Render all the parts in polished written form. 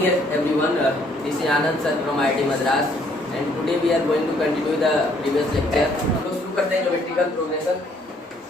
morning everyone. This is Anand sir from IIT Madras and today we are going to continue the previous lecture. तो शुरू करते हैं geometrical progression.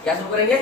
क्या शुरू करेंगे?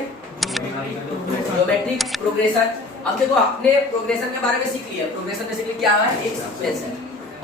Geometric progression. अब देखो आपने प्रोग्रेशन के बारे में सीख लिया. प्रोग्रेशन बेसिकली क्या है? एक सीक्वेंस है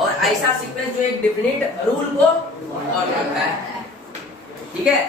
और ऐसा सीक्वेंस जो एक डिफिनिट रूल को फॉलो करता है. ठीक है.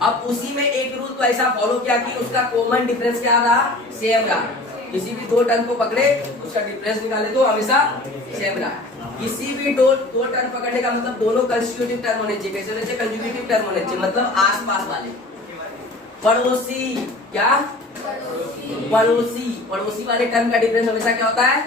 अब उसी में एक रूल तो ऐसा फॉलो किया कि उसका कॉमन डिफरेंस क्या रहा? सेम रहा. किसी भी दो टर्म को पकड़े उसका डिफरेंस निकाले तो हमेशा सेम रहा. किसी भी दो टर्म पकड़ने का मतलब दोनों कंस्टिट्यूटिव टर्म होने चाहिए. कैसे होने चाहिए? कंजुगेटिव टर्म होने चाहिए. मतलब आसपास वाले पड़ोसी. क्या? पड़ोसी वाले टर्म का डिफरेंस हमेशा क्या होता है?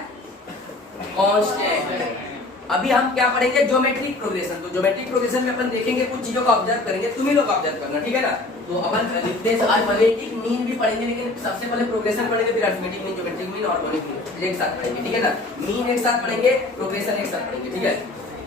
कांस्टेंट. अभी हम क्या पढ़ेंगे? Geometric progression. तो ज्योमेट्रिक प्रोग्रेशन में अपन देखेंगे, कुछ चीजों को ऑब्जर्व करेंगे. तुम ही लोग ऑब्जर्व करना, ठीक है ना? तो अपन लिखते हैं अरिथमेटिक मीन भी पढ़ेंगे, लेकिन सबसे पहले प्रोग्रेशन पढ़ेंगे, फिर arithmetic mean, geometric mean, harmonic mean एक साथ पढ़ेंगे. ठीक है ना? मीन एक साथ पढ़ेंगे, प्रोग्रेशन एक साथ पढ़ेंगे. ठीक है,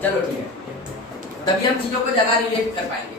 चलो ठीक है. तभी हम चीजों को जगह रिलेट कर पाएंगे.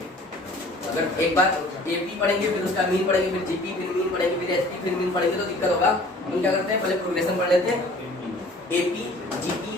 अगर एक बार एपी पढ़ेंगे, फिर उसका मीन पढ़ेंगे, फिर जीपी, फिर मीन पढ़ेंगे, फिर एचपी, फिर मीन पढ़ेंगे तो दिक्कत होगा. हम क्या करते हैं? पहले प्रोग्रेशन पढ़ लेते हैं. एपी, जीपी,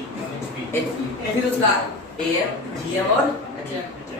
एचपी, फिर उसका एएम, जीएम और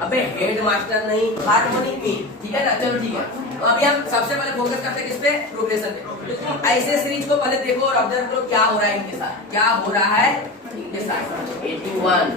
अबे हेड मास्टर नहीं, हार्मोनिक मीन. ठीक है ना? चलो ठीक है. तो अभी हम सबसे पहले फोकस करते हैं किस पे? प्रोग्रेशन पे. तो ऐसे सीरीज को पहले देखो और ऑब्जर्व करो क्या हो रहा है इनके साथ. क्या हो रहा है इनके साथ? 81.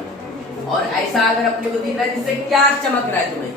और ऐसा अगर अपने को दिख रहा है जिससे क्या चमक रहा है तुम्हें?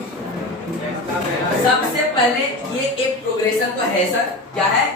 सबसे पहले ये एक प्रोग्रेशन तो है सर. क्या है?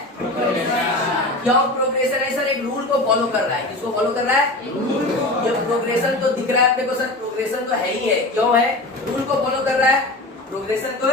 क्यों प्रोग्रेशन है सर? एक रूल को फॉलो कर रहा है. किसको फॉलो कर रहा है? ये प्रोग्रेशन तो दिख रहा है अपने को सर. प्रोग्रेशन तो है ही है. क्यों है? रूल को फॉलो कर रहा है. प्रोग्रेशन तो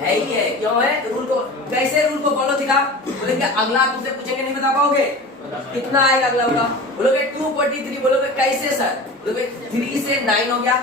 है ही है. क्यों है? रूल को. कैसे रूल को फॉलो दिखा? बोलेंगे अगला तुमसे पूछेंगे, नहीं बता पाओगे. कितना आएगा अगला? बताओ. बोलोगे 243. बोलोगे कैसे सर? बोलोगे 3 से 9 हो गया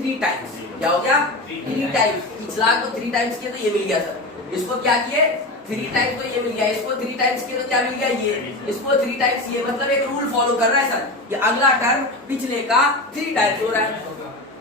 3 टाइम्स. क्या हो गया? 3 टाइम्स. पिछला को 3 टाइम्स किए तो ये मिल गया सर. इसको क्या किए? 3 टाइम्स तो ये मिल गया. इसको 3 टाइम्स किए तो क्या मिल गया? ये. इसको 3 टाइम्स ये. मतलब एक रूल फॉलो कर रहा है सर. ये अगला टर्म पिछले का 3 टाइम्स हो रहा है.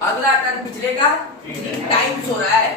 अगला टर्म पिछले का 3 टाइम्स हो रहा है.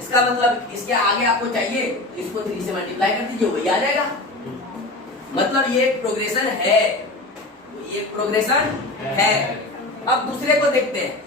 इसका मतलब इसके आगे आपको चाहिए, इसको 3 से मल्टीप्लाई कर दीजिए, वही आ जाएगा. मतलब ये प्रोग्रेशन है. ये प्रोग्रेशन है. अब दूसरे को देखते हैं.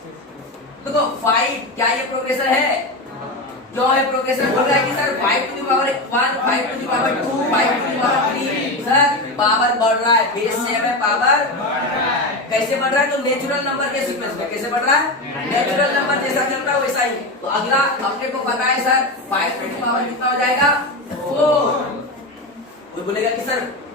देखो 5. क्या ये प्रोग्रेशन है? क्यों है प्रोग्रेशन? बोल रहा है कि sir 5 to the power 1, 5 to the power 2, 5 to the power 3. Sir power बढ़ रहा है. बेस सेम है, पावर कैसे बढ़ रहा है? तो नेचुरल नंबर के सीक्वेंस में. कैसे बढ़ रहा है? नेचुरल नंबर जैसा चल रहा है वैसा ही. तो अगला अपने को पता है सर 5 टू द पावर कितना हो जाएगा? 4. कोई बोलेगा कि सर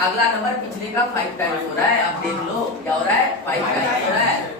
अगला नंबर पिछले का 5 टाइम्स हो रहा है. अब देख लो क्या हो रहा है? 5 टाइम्स हो रहा है.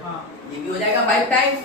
ये भी हो जाएगा 5 टाइम्स.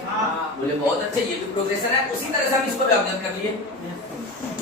बोले बहुत अच्छे, ये भी प्रोग्रेशन है. उसी तरह से हम इसको भी ऑब्जर्व कर लिए.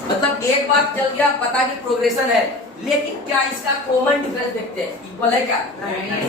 मतलब एक बात चल गया पता कि प्रोग्रेशन है, लेकिन क्या इसका कॉमन डिफरेंस देखते हैं. इक्वल है क्या?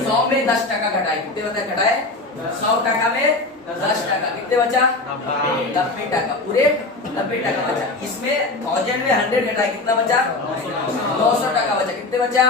100 में 10% घटा है. कितने बचा? घटा है 100% में 10%. कितने बचा? 90%. पूरे 90% बचा. इसमें 1000 में 100 घटा है. कितना बचा? 900% बचा. कितने बचा?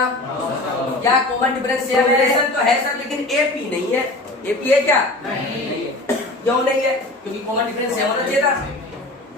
क्या कॉमन डिफरेंस है? तो है सर, लेकिन एपी नहीं है. एपी है क्या? नहीं है. क्यों नहीं है? क्योंकि कॉमन डिफरेंस है होना चाहिए था.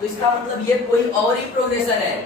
तो इसका मतलब ये कोई और ही प्रोग्रेशन है.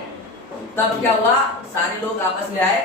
तब क्या हुआ? सारे लोग आपस में आए,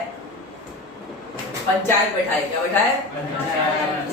पंचायत बैठाए. क्या बैठाए?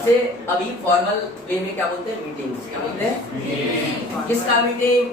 इसे अभी फॉर्मल वे में क्या बोलते हैं? मीटिंग. क्या बोलते हैं? किसका मीटिंग?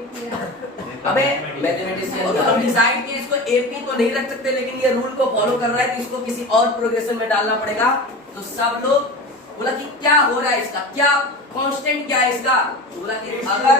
अबे मैथमेटिशियन. तो हम डिसाइड किए इसको एपी तो नहीं रख सकते, लेकिन ये रूल को फॉलो कर रहा है कि इसको किसी और प्रोग्रेशन में डालना पड़ेगा. तो सब लोग बोला कि क्या हो रहा है इसका? क्या कांस्टेंट क्या है इसका? बोला कि अगर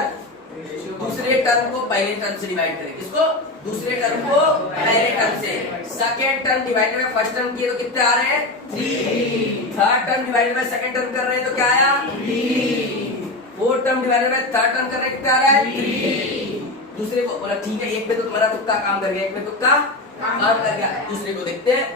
दूसरे टर्म को पहले टर्म से डिवाइड करें. किसको? दूसरे टर्म को पहले टर्म से. Second term divided by first term किए तो कितने आ रहे हैं? 3. Third term divided by second term कर रहे हैं तो क्या आया? 3. Fourth term divided by third term कर रहे हैं, कितना आ रहा है? 3. दूसरे को बोला ठीक है, एक पे तो तुम्हारा तुक्का काम कर गया, एक पे तुक्का काम कर गया. दूसरे को देखते हैं.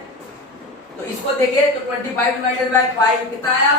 तो इसको देखे तो 25 डिवाइडेड बाय 5 कितना आया?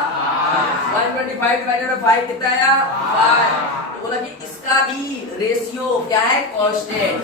125 डिवाइडेड बाय 5 कितना आया? 5. तो बोला कि इसका भी रेशियो क्या है? कांस्टेंट.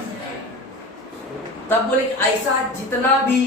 तब बोले कि ऐसा जितना भी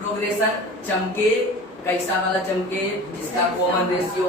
प्रोग्रेशन चमके, कैसा वाला चमके? जिसका कॉमन रेशियो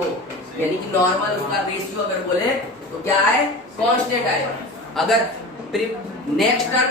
यानी कि नॉर्मल उसका रेशियो अगर बोले तो क्या है? कांस्टेंट आएगा. अगर next term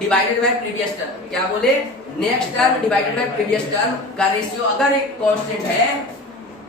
divided by previous term, क्या बोले? Next term divided by previous term का रेशियो अगर एक कांस्टेंट है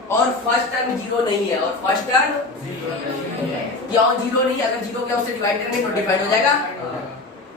और फर्स्ट टर्म जीरो नहीं है, और फर्स्ट टर्म क्यों जीरो नहीं है? अगर जीरो क्या उससे डिवाइड करेंगे तो डिवाइड हो जाएगा।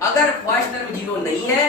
अगर फर्स्ट टर्म जीरो नहीं है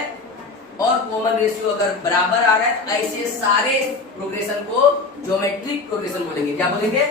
और कॉमन रेशियो अगर बराबर आ रहा है, तो ऐसे सारे प्रोग्रेशन को ज्योमेट्रिक प्रोग्रेशन बोलेंगे। क्या बोलेंगे?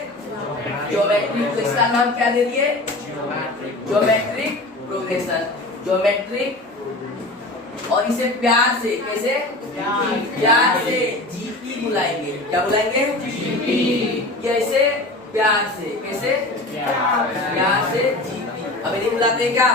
ज्योमेट्रिक। तो इसका नाम क्या दे दिए? Geometric progression. ज्योमेट्रिक। और इसे प्यार से, कैसे? प्यार से जीपी बुलाएंगे। क्या बुलाएंगे? जीपी। कैसे? प्यार से। कैसे? प्यार से जीपी। अभी नहीं बुलाते क्या?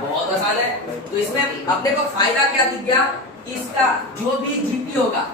बहुत आसान है। तो इसमें अपने को फायदा क्या दिख गया कि इसका जो भी जीपी होगा,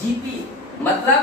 जीपी मतलब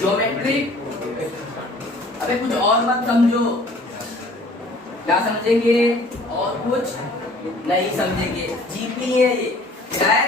ज्योमेट्रिक। अबे कुछ और मत समझो, क्या समझेंगे? और कुछ नहीं समझेंगे। जीपी है ये, क्या है?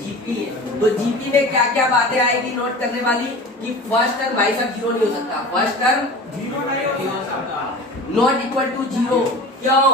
जीपी है। तो जीपी में क्या क्या बातें आएगी नोट करने वाली कि फर्स्ट टर्म भाई साहब जीरो नहीं हो सकता। फर्स्ट टर्म जीरो नहीं हो सकता। Not equal to zero. क्यों?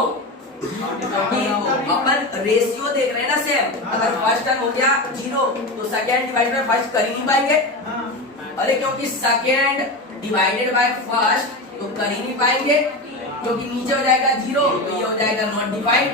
क्योंकि अपन रेशियो देख रहे हैं ना सेम। अगर फर्स्ट टर्म हो गया जीरो तो सेकेंड डिवाइडेड बाय फर्स्ट कर ही नहीं पाएंगे। अरे क्योंकि सेकेंड डिवाइडेड बाय फर्स्ट तो कर ही नहीं पाएंगे, क्योंकि नीचे हो जाएगा जीरो तो ये हो जाएगा नॉट डिफाइंड।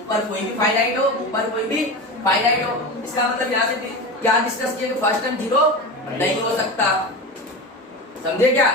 ऊपर कोई भी फाइनाइट हो, ऊपर कोई भी फाइनाइट हो। इसका मतलब यहाँ से क्या डिस्कस किया कि फर्स्ट टर्म जीरो नहीं हो सकता। समझे क्या?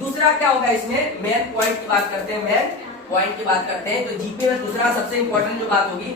दूसरा क्या होगा इसमें? मेन पॉइंट की बात करते हैं। मेन पॉइंट की बात करते हैं। तो जीपी में दूसरा सबसे इंपॉर्टेंट जो बात होगी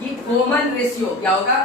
कि कॉमन रेशियो क्या होगा?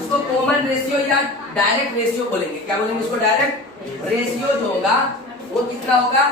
इसको कॉमन रेशियो या डायरेक्ट रेशियो बोलेंगे। क्या बोलेंगे इसको? डायरेक्ट रेशियो जो होगा वो कितना होगा?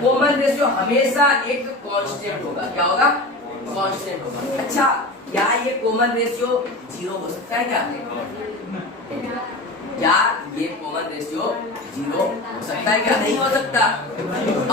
कॉमन रेशियो हमेशा एक कांस्टेंट होगा। क्या होगा? कांस्टेंट होगा। अच्छा, क्या ये कॉमन रेशियो जीरो हो सकता है? क्या ये कॉमन रेशियो जीरो हो सकता है? क्या नहीं हो सकता?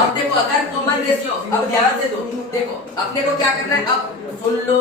अब देखो, अगर कॉमन रेशियो, अब ध्यान से दो, देखो अपने को क्या करना है, अब सुन लो,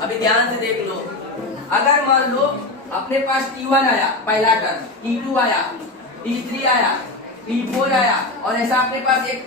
अभी ध्यान से देख लो। अगर मान लो अपने पास T1 आया पहला टर्म, T2 आया, T3 आया, T4 आया, और ऐसा अपने पास एक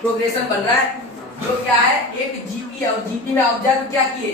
प्रोग्रेशन बन रहा है जो क्या है? एक जीपी है। और जीपी में ऑब्जर्व क्या किए?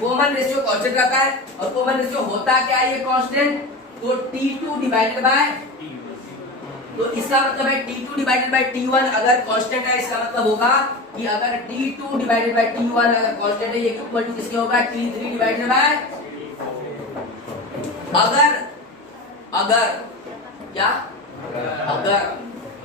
कॉमन रेशियो कांस्टेंट रहता है। और कॉमन रेशियो होता क्या है? ये कांस्टेंट। तो T2 डिवाइडेड बाय, तो इसका मतलब है T2 डिवाइडेड बाय T1 अगर कांस्टेंट है, इसका मतलब होगा कि अगर T2 डिवाइडेड बाय T1 अगर कांस्टेंट है, ये इक्वल टू किसके होगा? T3 डिवाइडेड बाय, अगर क्या?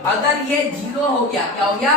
अगर ये जीरो हो गया, क्या हो गया?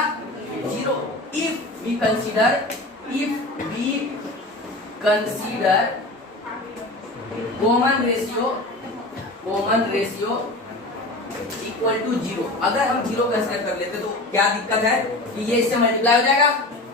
Zero. If we consider common ratio equal to zero. अगर हम जीरो कंसीडर कर लेते तो क्या दिक्कत है कि ये इससे मल्टीप्लाई हो जाएगा,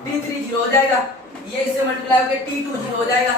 T3 जीरो हो जाएगा, ये इससे मल्टीप्लाई होकर T2 जीरो हो जाएगा।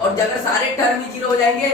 और अगर सारे टर्म ही जीरो हो जाएंगे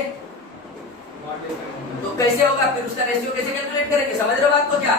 तो कैसे होगा? फिर उसका रेशियो कैसे कैलकुलेट करेंगे? समझ रहे हो बात को क्या?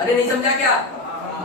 अरे नहीं समझा क्या?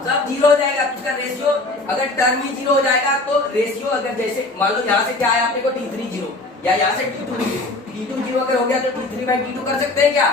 सब जीरो हो जाएगा। उसका रेशियो अगर टर्म ही जीरो हो जाएगा तो रेशियो अगर जैसे मान लो यहाँ से क्या है आपने को T3 जीरो, या यहाँ से T2 जीरो अगर हो गया तो T3 बाई T2 कर सकते हैं क्या?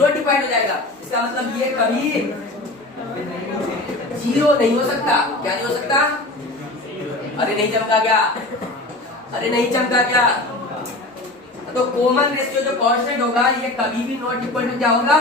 नॉट डिफाइंड हो जाएगा। इसका मतलब ये कभी जीरो नहीं हो सकता। क्या नहीं हो सकता? अरे नहीं चमका क्या? अरे नहीं चमका क्या? तो कॉमन रेशियो जो कांस्टेंट होगा ये कभी भी नॉट इक्वल टू क्या होगा?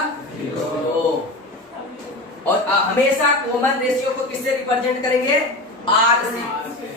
और हमेशा कॉमन रेशियो को किससे रिप्रेजेंट करेंगे? आर से।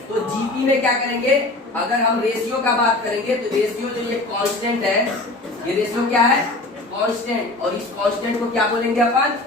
तो जीपी में क्या करेंगे? अगर हम रेशियो का बात करेंगे तो रेशियो जो ये कांस्टेंट है, ये रेशियो क्या है? कांस्टेंट। और इस कांस्टेंट को क्या बोलेंगे अपन?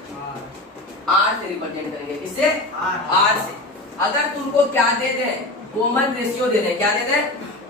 आर से रिप्रेजेंट करेंगे। किससे? आर से। अगर तुमको क्या दे दें? कॉमन रेशियो दे दें। क्या दे दें?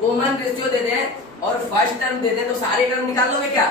कॉमन रेशियो दे दें और फर्स्ट टर्म दे दें तो सारे टर्म निकाल लोगे क्या?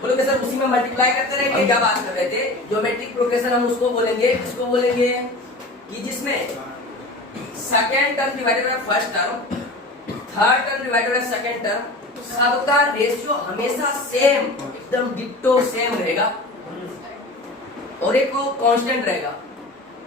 बोलोगे सर उसी में मल्टीप्लाई करते रहेंगे। क्या बात कर रहे थे? ज्योमेट्रिक प्रोग्रेशन हम उसको बोलेंगे, किसको बोलेंगे? कि जिसमें second term divided by first term, third term divided by second term, सबका रेशियो हमेशा सेम, एकदम डिट्टो सेम रहेगा और एक वो कांस्टेंट रहेगा।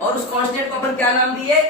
और उस कांस्टेंट को अपन क्या नाम दिए?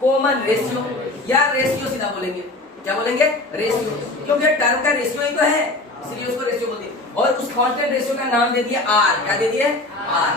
कॉमन रेशियो या रेशियो सीधा बोलेंगे। क्या बोलेंगे? रेशियो, क्योंकि टर्म का रेशियो ही तो है, इसलिए उसको रेशियो बोलते हैं। और उस कांस्टेंट रेशियो का नाम दे दिया आर। क्या दे दिए? आर।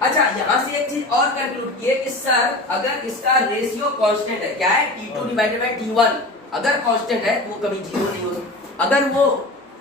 अच्छा, यहाँ से एक चीज और कंक्लूड किए कि सर अगर इसका रेशियो कांस्टेंट है, क्या है? T2 डिवाइडेड बाय T1, अगर कांस्टेंट है तो वो कभी जीरो नहीं हो सकता। अगर वो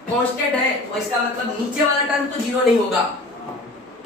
कांस्टेंट है तो इसका मतलब नीचे वाला टर्म तो जीरो नहीं होगा।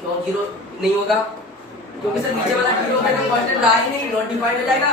क्यों जीरो नहीं होगा? क्योंकि सर नीचे वाला जीरो में तो कांस्टेंट रहा ही नहीं, नॉट डिफाइंड हो जाएगा।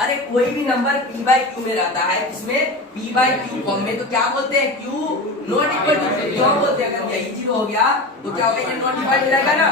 अरे कोई भी नंबर p बाई क्यू में रहता है, इसमें p बाई क्यू फॉर्म में, तो क्या बोलते हैं? q नॉट इक्वल टू क्यों बोलते हैं? अगर यही जीरो हो गया तो क्या होगा? ये नॉट डिफाइंड हो जाएगा ना।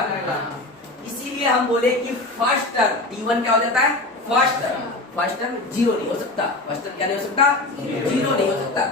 इसीलिए हम बोले कि फर्स्ट टर्म t1 क्या हो जाता है? फर्स्ट टर्म जीरो नहीं हो सकता। फर्स्ट टर्म क्या नहीं हो सकता? जीरो नहीं हो सकता।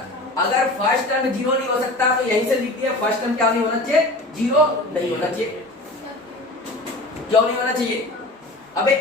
अगर फर्स्ट टर्म जीरो नहीं हो सकता तो यहीं से लिख दिया फर्स्ट टर्म क्या नहीं होना चाहिए? जीरो नहीं होना चाहिए। क्यों नहीं होना चाहिए? अबे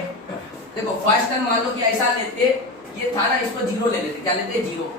देखो फर्स्ट टर्म मान लो कि ऐसा लेते, ये था ना, इसको जीरो ले लेते। क्या लेते? जीरो।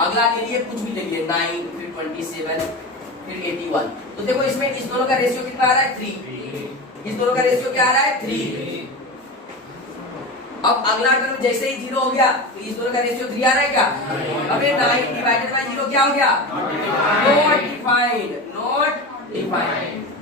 अगला ले लिए कुछ भी ले लिए 9, फिर 27, फिर 81। तो देखो इसमें इस दोनों का रेशियो कितना आ रहा है? 3। इस दोनों का रेशियो क्या आ रहा है? 3। अब अगला टर्म जैसे ही जीरो हो गया तो इस दोनों का रेशियो 3 आ रहा है क्या? अबे 9 डिवाइडेड बाय 0 क्या हो गया?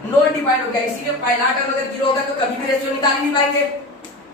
नॉट डिफाइंड हो गया। इसीलिए पहला टर्म अगर जीरो होगा तो कभी भी रेशियो निकाल नहीं पाएंगे।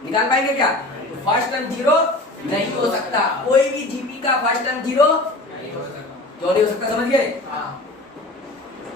निकाल पाएंगे क्या? तो फर्स्ट टर्म जीरो नहीं हो सकता। कोई भी जीपी का फर्स्ट टर्म जीरो क्यों नहीं हो सकता? समझ गए?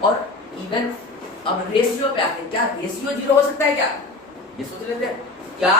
और इवन अब रेशियो पे आते हैं, क्या रेशियो जीरो हो सकता है क्या? ये सोच लेते हैं, क्या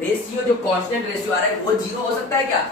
रेशियो जो कांस्टेंट रेशियो आ रहा है वो जीरो हो सकता है क्या?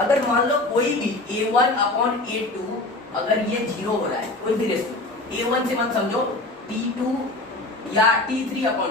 अगर मान लो कोई भी a1 अपॉन a2 अगर ये जीरो हो रहा है, कोई भी रेशियो a1 से मत समझो, t2 या t3 अपॉन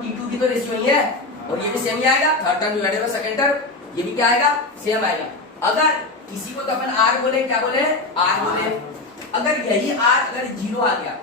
t2 की तो रेशियो ही है, और ये भी सेम ही आएगा। Third term divided by second term, ये भी क्या आएगा? सेम आएगा। अगर किसी को तो अपन r बोले, क्या बोले? r बोले। अगर यही r अगर जीरो आ गया,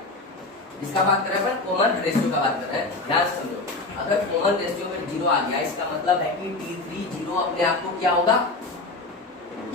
इसका बात कर रहे हैं अपन, कॉमन रेशियो का बात कर रहे हैं, ध्यान से समझो। अगर कॉमन रेशियो में जीरो आ गया, इसका मतलब है कि t3 जीरो अपने आप को क्या होगा?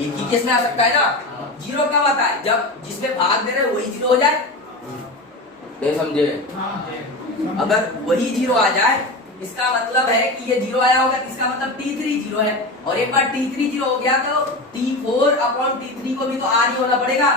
एक ही केस में आ सकता है ना। जीरो कब आता है? जब जिसमें भाग दे रहे हैं वही जीरो हो जाए। नहीं समझे? अगर वही जीरो आ जाए इसका मतलब है कि ये जीरो आया होगा, इसका मतलब t3 जीरो है। और एक बार t3 जीरो हो गया तो t4 अपॉन t3 को भी तो r ही होना पड़ेगा।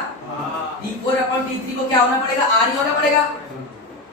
t4 अपॉन t3 को क्या होना पड़ेगा? r ही होना पड़ेगा।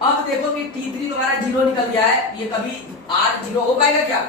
अब देखो कि t3 तुम्हारा जीरो निकल गया है, ये कभी r जीरो हो पाएगा क्या?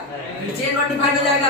नीचे नॉट डिफाइंड हो जाएगा।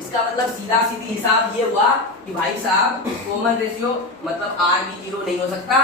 इसका मतलब सीधा सीधी हिसाब ये हुआ कि भाई साहब कॉमन रेशियो मतलब r भी जीरो नहीं हो सकता,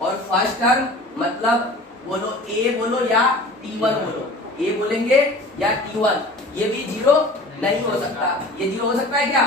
और फर्स्ट टर्म मतलब बोलो a बोलो या t1 बोलो, a बोलेंगे या t1, ये भी जीरो नहीं हो सकता। ये जीरो हो सकता है क्या?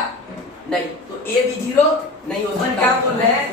नहीं। तो a भी जीरो नहीं हो सकता। क्या बोल रहे हैं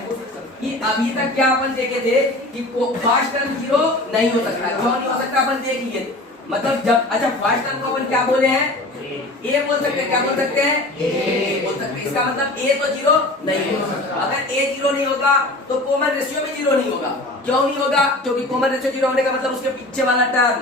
कि अभी तक क्या अपन देखे थे कि फर्स्ट टर्म जीरो नहीं हो सकता। क्यों नहीं हो सकता अपन देख लिए, मतलब जब अच्छा फर्स्ट टर्म को अपन क्या बोले हैं? ए बोल सकते हैं। क्या बोल सकते हैं? ए बोल सकते हैं। इसका मतलब ए तो जीरो नहीं हो सकता। अगर ए जीरो नहीं होगा तो कॉमन रेशियो भी जीरो नहीं होगा। क्यों नहीं होगा? क्योंकि कॉमन रेशियो जीरो होने का मतलब उसके पीछे वाला टर्म,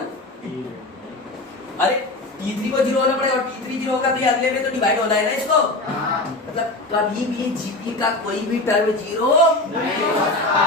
अरे t3 को जीरो होना पड़ेगा, और t3 जीरो होगा तो ये अगले में तो डिवाइड होना है ना इसको। मतलब कभी भी जीपी का कोई भी टर्म जीरो नहीं हो सकता।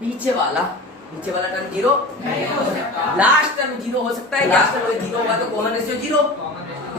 पीछे वाला टर्म जीरो नहीं हो सकता। लास्ट टर्म जीरो हो सकता है। लास्ट टर्म जीरो होगा तो common ratio zero,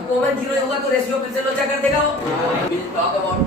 common zero होगा तो रेशियो फिर से लोचा कर देगा वो। We will talk about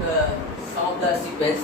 some of the sequence.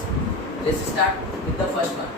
Let's start with the first one.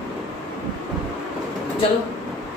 चलो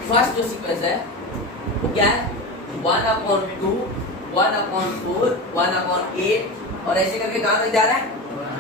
फर्स्ट जो सीक्वेंस है वो क्या है? 1/2, 1/4, 1/8, और ऐसे करके कहां तक जा रहा है?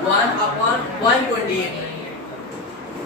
1/128।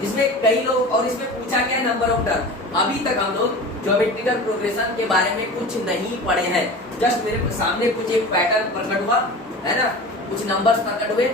इसमें कई लोग, और इसमें पूछा क्या? Number of term. अभी तक हम लोग ज्योमेट्रिकल प्रोग्रेशन के बारे में कुछ नहीं पढ़े हैं। जस्ट मेरे सामने कुछ एक पैटर्न प्रकट हुआ है ना, कुछ नंबर्स प्रकट हुए,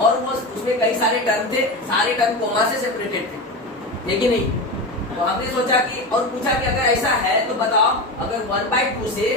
और वो उसमें कई सारे टर्म थे, सारे टर्म कोमा से सेपरेटेड थे, है कि नहीं? तो हमने सोचा कि, और पूछा कि अगर ऐसा है तो बताओ, अगर 1/2 से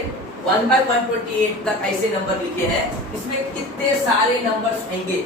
1/128 तक ऐसे नंबर लिखे हैं, इसमें कितने सारे नंबर्स होंगे,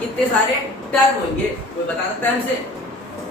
कितने सारे टर्म होंगे? कोई बता सकता है हमसे?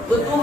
तो तुम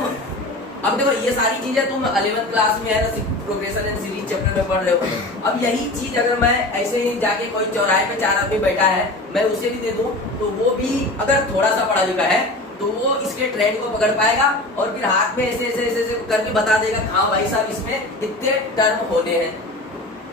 अब देखो ये सारी चीजें तुम 11th क्लास में है ना, प्रोग्रेशन एंड सीरीज चैप्टर में पढ़ रहे हो। अब यही चीज अगर मैं ऐसे ही जाके कोई चौराहे पे 4 आदमी बैठा है, मैं उसे भी दे दूं, तो वो भी अगर थोड़ा सा पढ़ा लिखा है तो वो इसके ट्रेंड को पकड़ पाएगा, और फिर हाथ में ऐसे ऐसे ऐसे करके बता देगा हाँ भाई साहब इसमें इतने टर्म होने हैं।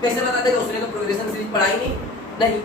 कैसे बता देगा? उसने तो प्रोग्रेशन सीरीज पढ़ाई नहीं।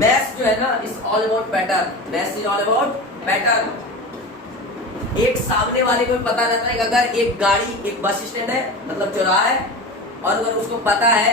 मैथ्स जो है ना, is all about pattern. Maths is all about pattern. एक सामने वाले को भी पता रहता है कि अगर एक गाड़ी, एक बस स्टैंड है मतलब चौराहा है, और अगर उसको पता है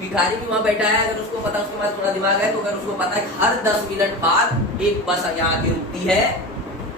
भिखारी भी वहां बैठा है, अगर उसको पता, उसके पास थोड़ा दिमाग है, तो अगर उसको पता है कि हर 10 मिनट बाद एक बस यहाँ आके रुकती है,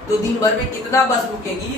तो दिन भर में कितना बस रुकेगी?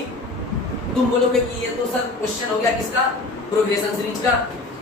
तुम बोलोगे कि ये तो सर क्वेश्चन हो गया किसका? प्रोग्रेशन सीरीज का।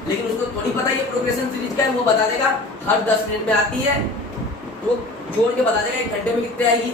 लेकिन उसको थोड़ी पता ये प्रोग्रेशन सीरीज का है, वो बता देगा हर 10 मिनट में आती है, तो जोड़ के बता देगा 1 घंटे में कितने आएगी,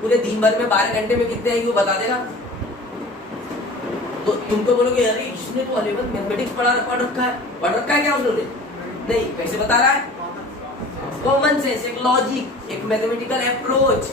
पूरे दिन भर में 12 घंटे में कितने आएगी वो बता देगा। तो तुम तो बोलोगे अरे इसने तो 11th मैथमेटिक्स पढ़ रखा है क्या उसने? नहीं, कैसे बता रहा है? कॉमन सेंस, एक लॉजिक, एक मैथमेटिकल अप्रोच,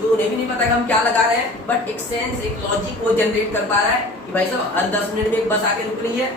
जो उन्हें भी नहीं पता कि हम क्या लगा रहे हैं, बट एक सेंस, एक लॉजिक वो जनरेट कर पा रहा है कि भाई साहब हर 10 मिनट में एक बस आके रुक रही है,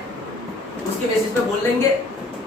उसके बेसिस पे बोल लेंगे।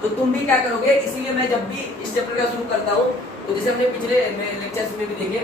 तो तुम भी क्या करोगे? इसीलिए मैं जब भी इस चैप्टर का शुरू करता हूँ, तो जैसे हमने पिछले लेक्चर्स में भी देखे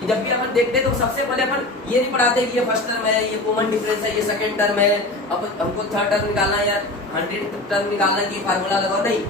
कि जब भी अपन देखते हैं तो सबसे पहले अपन ये नहीं पढ़ाते कि ये फर्स्ट टर्म है, ये कॉमन डिफरेंस है, ये सेकंड टर्म है, अब हमको थर्ड टर्म निकालना है या 100th टर्म निकालना है कि फार्मूला लगाओ। नहीं,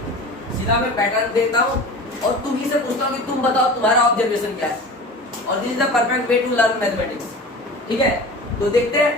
सीधा मैं पैटर्न देता हूँ और तुम ही से पूछता हूँ कि तुम बताओ तुम्हारा ऑब्जर्वेशन क्या है, और this is the perfect way to learn mathematics. ठीक है, तो देखते हैं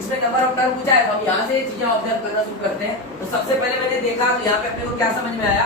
इसमें नंबर ऑफ टर्म पूछा है, हम यहाँ से चीजें ऑब्जर्व करना शुरू करते हैं। तो सबसे पहले मैंने देखा तो यहाँ पे अपने को क्या समझ में आया,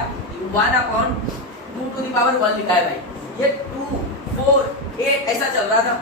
1/2 to the power 1 लिखा है भाई, ये 2, 4, 8 ऐसा चल रहा था।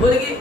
बोले कि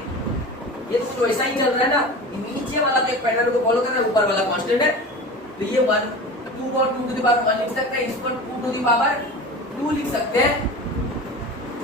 ये तो कुछ वैसा ही चल रहा है ना, नीचे वाला तो एक पैटर्न को फॉलो कर रहा है, ऊपर वाला कांस्टेंट है, तो ये 1, 2 को 2 to the power 1 लिख सकते हैं, इसको 2 to the power 2 लिख सकते हैं।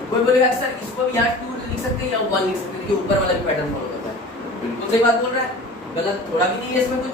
कोई बोलेगा सर इसको भी यहाँ 2 लिख सकते हैं या 1 लिख सकते हैं, कि ऊपर वाला भी पैटर्न फॉलो करता है। बिल्कुल सही बात बोल रहा है, गलत थोड़ा भी नहीं है इसमें कुछ।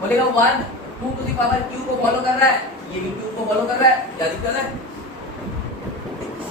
बोलेगा 1, 2 to the power q को फॉलो कर रहा है, ये भी q को फॉलो कर रहा है, क्या दिक्कत है?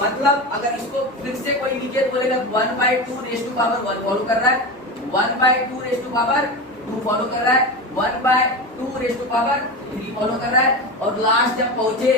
मतलब अगर इसको फिर से कोई लिखे तो बोलेगा 1/2 raised to power 1 फॉलो कर रहा है, 1/2 raised to power 2 फॉलो कर रहा है, 1/2 raised to power 3 फॉलो कर रहा है, और लास्ट जब पहुंचे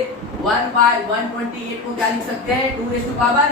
1/128 को क्या लिख सकते हैं? 2 raised to power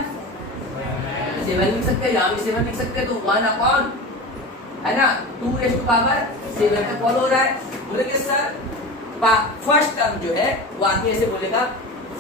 7 लिख सकते हैं, यहाँ भी 7 लिख सकते हैं, तो 1 अपॉन है ना 2 raised to power 7 पे फॉलो हो रहा है। बोलेंगे सर फर्स्ट टर्म जो है वो आदमी ऐसे बोलेगा,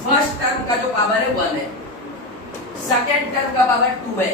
फर्स्ट टर्म का जो पावर है 1 है, सेकेंड टर्म का पावर 2 है,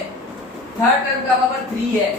थर्ड टर्म का पावर 3 है,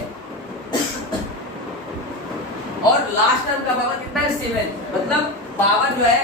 और लास्ट टर्म का पावर कितना है? 7। मतलब पावर जो है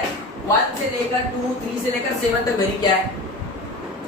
1 से लेकर 2, 3 से लेकर 7 तक वेरी क्या है?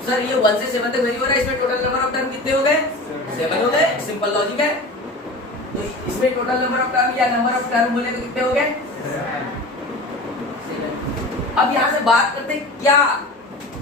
सर ये 1 से 7 तक वेरी हो रहा है, इसमें टोटल नंबर ऑफ टर्म कितने हो गए? 7 हो गए, सिंपल लॉजिक है। तो इसमें टोटल नंबर ऑफ टर्म या नंबर ऑफ टर्म बोले तो कितने हो गए? 7। अब यहाँ से बात करते हैं क्या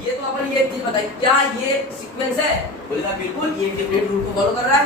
ये, तो अपन ये चीज बताइए, क्या ये सीक्वेंस है? बोलेगा बिल्कुल, ये डेफिनेट रूल को फॉलो कर रहा है।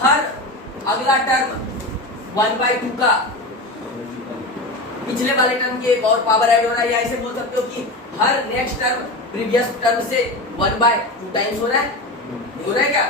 हर अगला टर्म 1/2 का पिछले वाले टर्म के एक और पावर ऐड हो रहा है, या ऐसे बोल सकते हो कि हर नेक्स्ट टर्म प्रीवियस टर्म से 1/2 टाइम्स हो रहा है। नहीं हो रहा है क्या?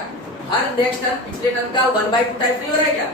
हर नेक्स्ट टर्म पिछले टर्म का 1/2 टाइम्स नहीं हो रहा है क्या?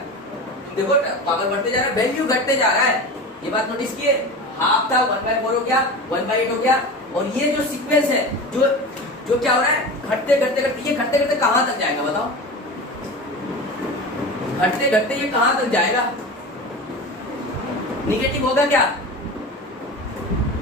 देखो पावर बढ़ते जा रहा है, वैल्यू घटते जा रहा है, ये बात नोटिस किए। हाफ था 1/4 हो गया, 1/8 हो गया, और ये जो सीक्वेंस है जो क्या हो रहा है? घटते घटते घटते, ये घटते घटते कहां तक जाएगा बताओ? घटते घटते ये कहां तक जाएगा? निगेटिव होगा क्या?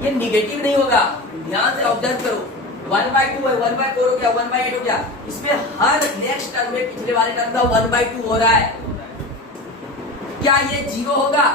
ये निगेटिव नहीं होगा, ध्यान से ऑब्जर्व करो। 1/2 है, 1/4 हो गया, 1/8 हो गया, इसमें हर नेक्स्ट टर्म में पिछले वाले टर्म का 1/2 हो रहा है। क्या ये 0 होगा?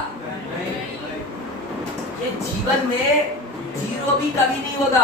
ये जीवन में 0 भी कभी नहीं होगा।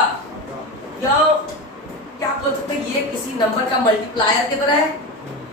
क्यों? क्या आप बोल सकते हैं ये किसी नंबर का मल्टीप्लायर की तरह है?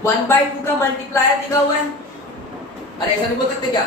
1/2 का मल्टीप्लायर लिखा हुआ है। अरे ऐसा नहीं बोल सकते क्या?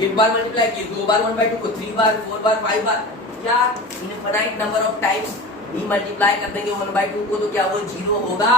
एक बार मल्टीप्लाई किए, 2 बार 1/2 को, 3 बार, 4 बार, 5 बार, क्या infinite number of times he multiply कर देंगे 1/2 को, तो क्या वो 0 होगा?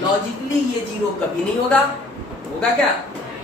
लॉजिकली ये 0 कभी नहीं होगा। होगा क्या?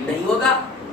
नहीं होगा।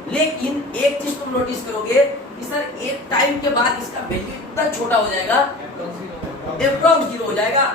लेकिन एक चीज तुम नोटिस करोगे कि सर एक टाइम के बाद इसका वैल्यू इतना छोटा हो जाएगा, अप्रॉक्स 0 हो जाएगा।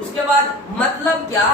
उसके बाद मतलब क्या?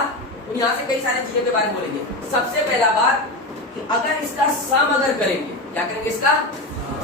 तो यहाँ से कई सारी चीजों के बारे में बोलेंगे। सबसे पहला बात कि अगर इसका सम अगर करेंगे, क्या करेंगे? इसका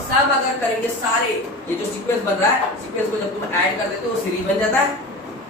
सम अगर करेंगे, सारे ये जो सीक्वेंस बन रहा है, सीक्वेंस को जब तुम ऐड कर देते हो सीरीज बन जाता है,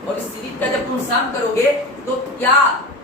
और इस सीरीज का जब तुम सम करोगे तो क्या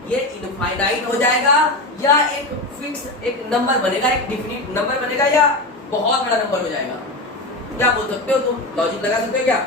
ये इनफाइनाइट हो जाएगा, या एक फिक्स एक नंबर बनेगा, एक डिफिनिट नंबर बनेगा, या बहुत बड़ा नंबर हो जाएगा? क्या बोल सकते हो तुम? लॉजिक लगा सकते हो क्या?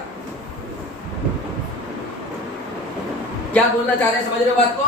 क्या बोलना चाह रहे हैं? समझ रहे हो बात को?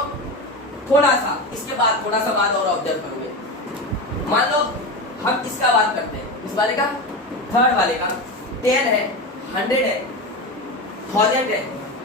थोड़ा सा इसके बाद थोड़ा सा बात और ऑब्जर्व करोगे। मान लो हम इसका बात करते हैं, इस वाले का, थर्ड वाले का, 10 है, 100 है, 1000 है।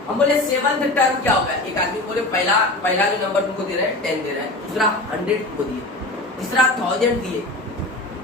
हम बोले सेवंथ टर्म क्या होगा? एक आदमी बोले पहला जो नंबर तुमको दे रहा है 10 दे रहा है, दूसरा 100 को दिए, तीसरा 1000 दिए।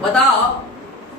बताओ,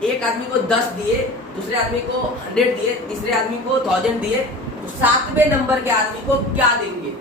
एक आदमी को 10 दिए, दूसरे आदमी को 100 दिए, तीसरे आदमी को 1000 दिए, तो सातवें नंबर के आदमी को क्या देंगे?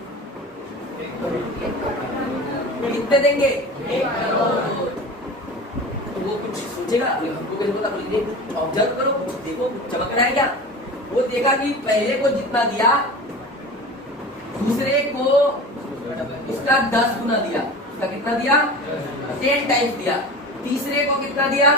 कितने देंगे? 1 करोड़। तो वो कुछ सोचेगा, हमको कैसे पता? ऑब्जर्व करो, कुछ देखो, कुछ चमक रहा है क्या? वो देखा कि पहले को जितना दिया, दूसरे को इसका 10 गुना दिया, इसका कितना दिया? 10 टाइम्स दिया। तीसरे को कितना दिया?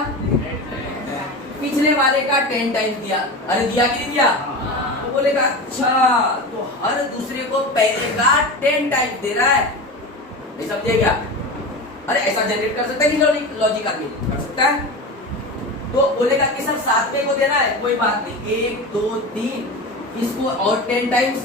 पिछले वाले का 10 टाइम्स दिया। अरे दिया कि नहीं दिया? तो बोलेगा अच्छा, तो हर दूसरे को पहले का 10 टाइम्स दे रहा है। नहीं समझे क्या? अरे ऐसा जनरेट कर सकता है कि लॉजिक आदमी कर सकता है? तो बोलेगा कि सब सातवें को देना है, कोई बात नहीं, 1 2 3, इसको और 10 टाइम्स,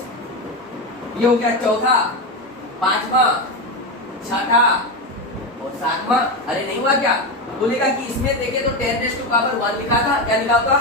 ये हो गया चौथा, पांचवा, छठा और सातवां। अरे नहीं हुआ क्या? बोलेगा कि इसमें देखे तो 10⁻1 लिखा था, क्या लिखा होता?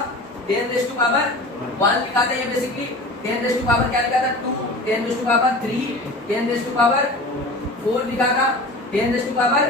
10⁻1 लिखा था। ये बेसिकली 10⁻, क्या लिखा था? 2, 10⁻3, 10⁻4 लिखा था, 10⁻5,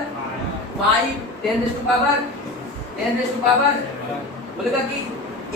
10⁻। बोलेगा कि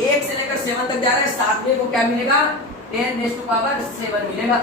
1 से लेकर 7 तक जा रहा है, सातवें को क्या मिलेगा? 10⁻7 मिलेगा।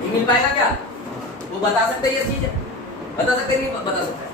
नहीं मिल पाएगा क्या? वो बता सकते हैं ये चीज? बता सकते नहीं? बता सकता है।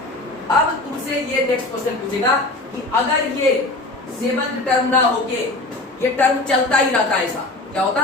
अब तुमसे ये नेक्स्ट क्वेश्चन पूछेगा कि अगर ये 7th टर्म ना होके ये टर्म चलता ही रहता, ऐसा क्या होता?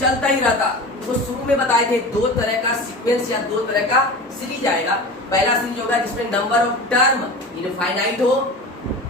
चलता ही रहता। तो शुरू में बताए थे 2 तरह का सीक्वेंस या 2 तरह का सीरीज आएगा। पहला सीरीज होगा जिसमें नंबर ऑफ टर्म इनफाइनाइट हो,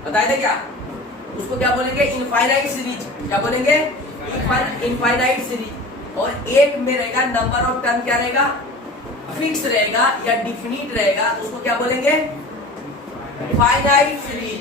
बताए थे क्या? उसको क्या बोलेंगे? Infinite series. क्या बोलेंगे? Infinite series. और एक में रहेगा नंबर ऑफ टर्म क्या रहेगा? फिक्स रहेगा या डिफिनिट रहेगा, तो उसको क्या बोलेंगे? Finite series.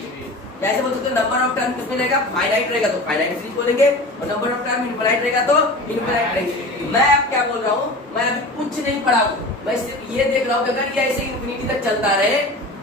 जैसे बोलते तो नंबर ऑफ टर्म किसमें रहेगा? फाइनाइट रहेगा तो फाइनाइट सीरीज बोलेंगे, और नंबर ऑफ टर्म इनफाइनाइट रहेगा तो इनफाइनाइट रहेंगे। मैं अब क्या बोल रहा हूँ, मैं अभी कुछ नहीं पढ़ा हूँ, मैं सिर्फ ये देख रहा हूँ कि अगर ये ऐसे इन्फिनिटी तक चलता रहे,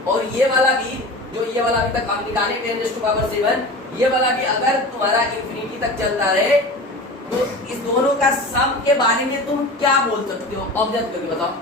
और ये वाला भी, जो ये वाला अभी तक हम निकाले 10⁻7, ये वाला भी अगर तुम्हारा इन्फिनिटी तक चलता रहे, तो इस दोनों का सम के बारे में तुम क्या बोल सकते हो? ऑब्जर्व करके बताओ।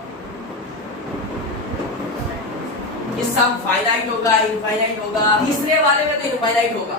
इस सम फाइनाइट होगा, इनफाइनाइट होगा? तीसरे वाले में तो इनफाइनाइट होगा।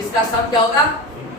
इसका सम क्या होगा?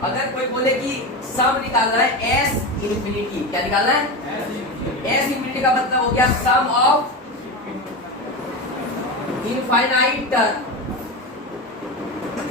अगर कोई बोले कि सम निकालना है एस इन्फिनिटी, क्या निकालना है? एस इन्फिनिटी का मतलब हो गया सम ऑफ इनफाइनाइट टर्म।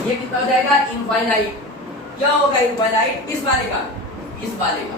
ये कितना हो जाएगा? इनफाइनाइट। क्या होगा इनफाइनाइट? किस वाले का? इस वाले का।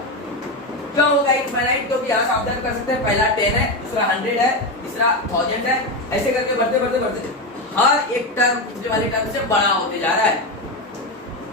क्या होगा इनफाइनाइट? तो यहाँ से ऑब्जर्व कर सकते हैं, पहला 10 है, दूसरा 100 है, तीसरा 1000 है, ऐसे करके बढ़ते बढ़ते बढ़ते हर एक टर्म दूसरे वाले टर्म से बड़ा होते जा रहा है।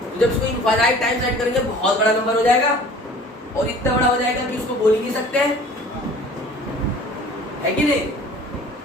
तो जब उसको इनफाइनाइट टाइम्स ऐड करेंगे बहुत बड़ा नंबर हो जाएगा, और इतना बड़ा हो जाएगा कि उसको बोल ही नहीं सकते, है कि नहीं?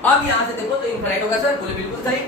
अब यहाँ से देखो तो इनफाइनाइट होगा सर, बोले बिल्कुल सही।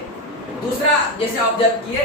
दूसरा जैसे ऑब्जर्व किए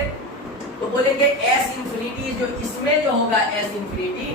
तो बोलेंगे एस इन्फिनिटी, जो इसमें जो होगा as infinity,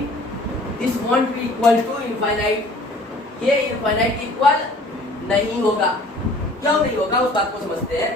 this won't be equal to infinite. ये इनफाइनाइट इक्वल नहीं होगा। क्यों नहीं होगा उस बात को समझते हैं।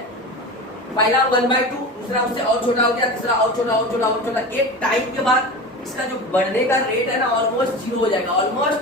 पहला 1/2, दूसरा उससे और छोटा हो गया, तीसरा और छोटा और छोटा और छोटा। एक टाइम के बाद इसका जो बढ़ने का रेट है ना ऑलमोस्ट 0 हो जाएगा, ऑलमोस्ट।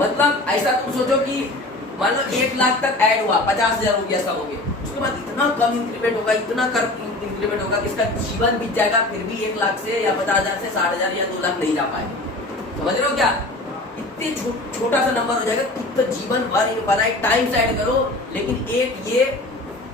मतलब ऐसा तुम सोचो कि मान लो 1 लाख तक ऐड हुआ, 50,000 हो गया, सब हो गया, उसके बाद इतना कम इंक्रीमेंट होगा, इतना कम इंक्रीमेंट होगा कि इसका जीवन बीत जाएगा, फिर भी 1 लाख से या 50,000 से 60,000 या 2 लाख नहीं जा पाएगा। समझ रहे हो क्या? इतने छोटा सा नंबर हो जाएगा, तो जीवन भर इनफाइनाइट टाइम्स ऐड करो, लेकिन एक ये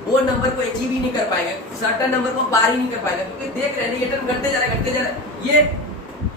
वो नंबर को अचीव ही नहीं कर पाएगा, सर्टेन नंबर को पार ही नहीं कर पाएगा, क्योंकि देख रहे हैं ये टर्म घटते जा रहा है, घटते जा रहा है।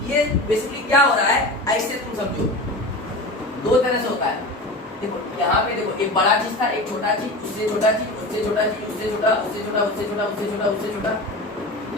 ये बेसिकली क्या हो रहा है, ऐसे तुम समझो 2 तरह से होता है। देखो यहाँ पे देखो, एक बड़ा चीज था, एक छोटा चीज, उससे छोटा चीज, उससे छोटा चीज, उससे छोटा, उससे छोटा, उससे छोटा, उससे छोटा, उससे छोटा।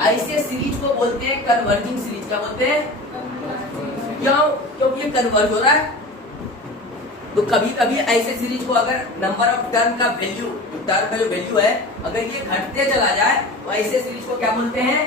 ऐसे सीरीज को बोलते हैं कन्वर्जिंग सीरीज। क्या बोलते हैं? क्यों? क्योंकि ये कन्वर्ज हो रहा है। तो कभी कभी ऐसे सीरीज को अगर नंबर ऑफ टर्म का वैल्यू, टर्म का जो वैल्यू है, अगर ये घटते चला जाए, तो ऐसे सीरीज को क्या बोलते हैं?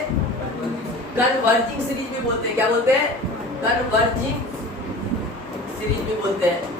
कन्वर्जिंग सीरीज भी बोलते हैं। क्या बोलते हैं? कन्वर्जिंग सीरीज भी बोलते हैं।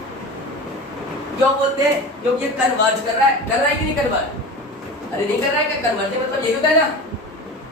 क्यों बोलते हैं? क्योंकि ये कन्वर्ज कर रहा है कि नहीं कन्वर्ज? अरे नहीं कर रहा है क्या? कन्वर्ज मतलब यही होता है ना,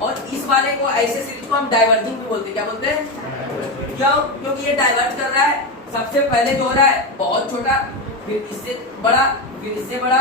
और इस वाले को ऐसे सीरीज को हम डाइवर्जिंग भी बोलते हैं। क्या बोलते हैं? क्यों? क्योंकि ये डाइवर्ट कर रहा है। सबसे पहले जो हो रहा है बहुत छोटा, फिर इससे बड़ा, फिर इससे बड़ा,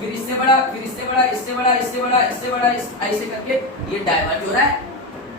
फिर इससे बड़ा, फिर इससे बड़ा, इससे बड़ा, इससे बड़ा, इससे बड़ा, ऐसे करके ये डाइवर्ट हो रहा है।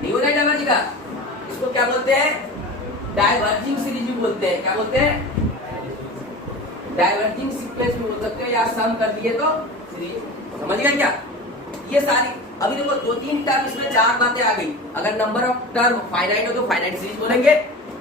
नहीं हो रहा है डाइवर्जिंग का? इसको क्या बोलते हैं? डाइवर्जिंग सीरीज भी बोलते हैं। क्या बोलते हैं? डाइवर्जिंग सीक्वेंस भी बोल सकते हैं, या सम कर दिए तो सीरीज। समझ गए क्या? ये सारी अभी देखो 2-3 टर्म इसमें 4 बातें आ गई। अगर नंबर ऑफ टर्म फाइनाइट हो तो फाइनाइट सीरीज बोलेंगे।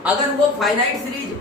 अगर वो फाइनाइट सीरीज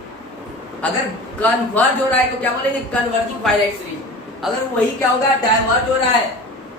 अगर कन्वर्ज हो रहा है तो क्या बोलेंगे? Converging finite series. अगर वही क्या होगा? डाइवर्ज हो रहा है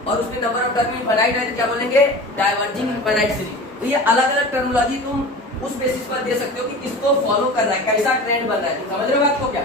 और उसमें नंबर ऑफ टर्म इनफाइनाइट है तो क्या बोलेंगे? Diverging infinite series. तो ये अलग अलग टर्मिनोलॉजी तुम उस बेसिस पर दे सकते हो कि किसको फॉलो कर रहा है, कैसा ट्रेंड बन रहा है। तुम समझ रहे हो बात को क्या?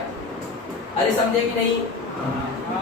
अरे समझे कि नहीं?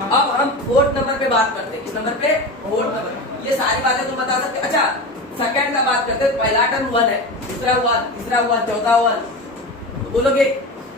अब हम 4th नंबर पे बात करते हैं। किस नंबर पे? 4th number. ये सारी बातें तुम बता सकते। अच्छा सेकंड का बात करते हैं। पहला टर्म 1 है, दूसरा 1, तीसरा 1, चौथा 1, तो बोलोगे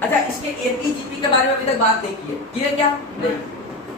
अच्छा इसके एपी जीपी के बारे में अभी तक बात नहीं की है। ये क्या? नहीं।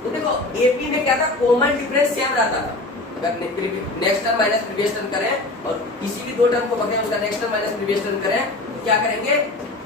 तो देखो एपी में क्या था? कॉमन डिफरेंस सेम रहता था। अगर next term minus previous term करें और किसी भी 2 टर्म को पकड़ें उसका next term minus previous term करें तो क्या करेंगे?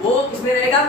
वो किसमें रहेगा?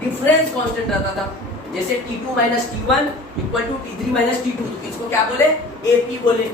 डिफरेंस कांस्टेंट रहता था। जैसे T2 minus T1 equal to T3 minus T2, तो इसको क्या बोले? AP बोले।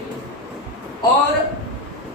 और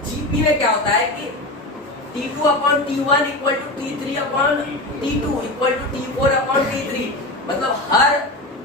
GP में क्या होता है कि T2 upon T1 equal to T3 upon T2 equal to T4 upon T3, मतलब हर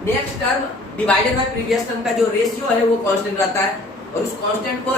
next term divided by previous term का जो रेशियो है वो कांस्टेंट रहता है। और उस कांस्टेंट को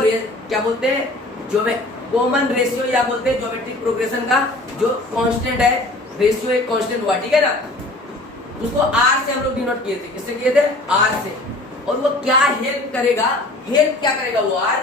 क्या बोलते हैं? जो में कॉमन रेशियो या बोलते हैं ज्योमेट्रिक प्रोग्रेशन का जो कांस्टेंट है, रेशियो एक कांस्टेंट हुआ, ठीक है ना? उसको R से हम लोग डिनोट किए थे। किससे किए थे? R से। और वो क्या हेल्प करेगा? हेल्प क्या करेगा वो R?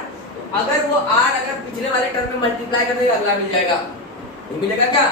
अगर वो R अगर पिछले वाले टर्म में मल्टीप्लाई कर देगा अगला मिल जाएगा। नहीं मिलेगा क्या?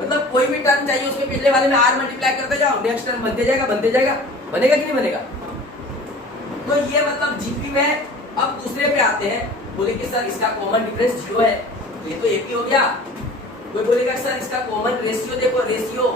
मतलब कोई भी टर्म चाहिए उसके पिछले वाले में R मल्टीप्लाई करते जाओ, नेक्स्ट टर्म बनते जाएगा, बनते जाएगा। बनेगा कि नहीं बनेगा? तो ये मतलब जीपी में। अब दूसरे पे आते हैं। बोले कि सर इसका कॉमन डिफरेंस 0 है, ये तो एपी हो गया। कोई बोलेगा सर इसका कॉमन रेशियो देखो, ratio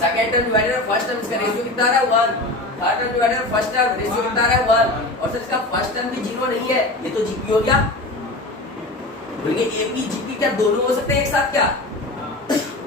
second term divided by first term, इसका रेशियो कितना आ रहा है? 1। Third term divided by first term, ratio कितना आ रहा है? 1। और सर इसका फर्स्ट टर्म भी 0 नहीं है, ये तो जीपी हो गया। बोलेंगे एपी जीपी क्या दोनों हो सकते हैं एक साथ? क्या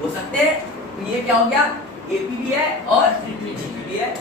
हो सकते हैं? तो ये क्या हो गया? एपी भी है और जीपी भी है।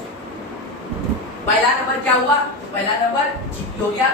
पहला नंबर क्या हुआ? पहला नंबर जीपी हो गया।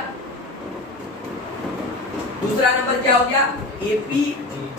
दूसरा नंबर क्या हो गया? एपी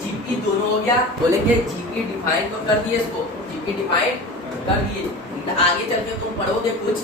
जीपी दोनों हो गया। बोलेंगे जीपी डिफाइन तो कर दिए, इसको जीपी डिफाइन कर दिए। आगे चल के तुम पढ़ोगे कुछ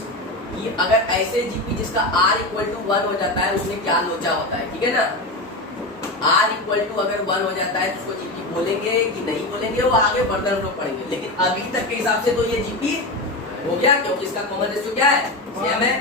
कि अगर ऐसे जीपी जिसका R इक्वल टू 1 हो जाता है उसमें क्या लोचा होता है, ठीक है ना? R इक्वल टू अगर 1 हो जाता है तो उसको जीपी बोलेंगे कि नहीं बोलेंगे, वो आगे फर्दर हम लोग पढ़ेंगे। लेकिन अभी तक के हिसाब से तो ये जीपी हो गया, क्योंकि इसका कॉमन रेशियो क्या है? सेम है।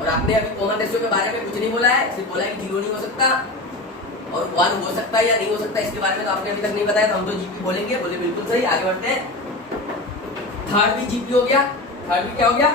और आपने अभी कॉमन रेशियो के बारे में कुछ नहीं बोला है, सिर्फ बोला है कि 0 नहीं हो सकता और 1 हो सकता है या नहीं हो सकता, इसके बारे में तो आपने अभी तक नहीं बताया, तो हम तो जीपी बोलेंगे। बोले बिल्कुल सही। आगे बढ़ते हैं। थर्ड भी जीपी हो गया। थर्ड भी क्या हो गया?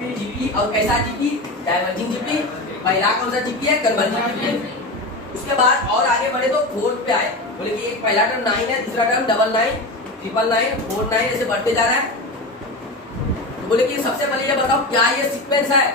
जीपी। और कैसा जीपी? Diverging GP. पहला कौन सा जीपी है? Converging GP. उसके बाद और आगे बढ़े तो 4th पे आए। बोले कि एक पहला टर्म 9 है, दूसरा टर्म 99, 999, 49 ऐसे बढ़ते जा रहा है। तो बोले कि सबसे पहले ये बताओ क्या ये सीक्वेंस है?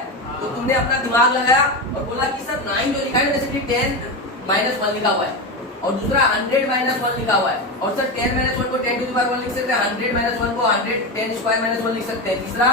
तो तुमने अपना दिमाग लगाया और बोला कि सर 9 जो लिखा है बेसिकली 10 माइनस 1 लिखा हुआ है, और दूसरा 100 माइनस 1 लिखा हुआ है। और सर 10 माइनस 1 को 10 टू द पावर 1 लिख सकते हैं, 100 माइनस 1 को 110 स्क्वायर माइनस 1 लिख सकते हैं, तीसरा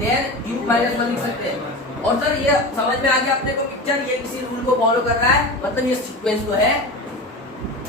10 क्यूब माइनस 1 लिख सकते हैं। और सर ये समझ में आ गया अपने को पिक्चर, ये किसी रूल को फॉलो कर रहा है, मतलब ये सीक्वेंस तो है।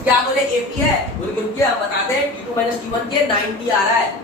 क्या बोले? एपी है। बोले रुकिए हम बताते हैं। T2 माइनस T1 के 90 आ रहा है,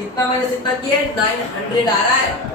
इतना माइनस इतना किए 900 आ रहा है।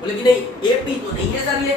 बोले कि नहीं एपी तो नहीं है सर ये,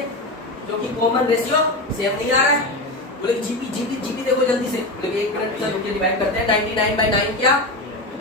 क्योंकि कॉमन रेशियो सेम नहीं आ रहा है। बोले जीपी जीपी जीपी देखो जल्दी से। बोले एक मिनट सर रुकिए, डिवाइड करते हैं। 99 बाय 9 क्या?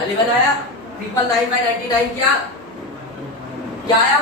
11 आया। 999 बाय 99 क्या आया?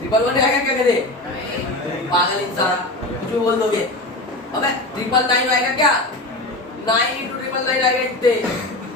111 आएगा क्या? कहते पागल इंसान, कुछ भी बोल दोगे। अबे 999 आएगा क्या? 9 into 999 आएगा इतने।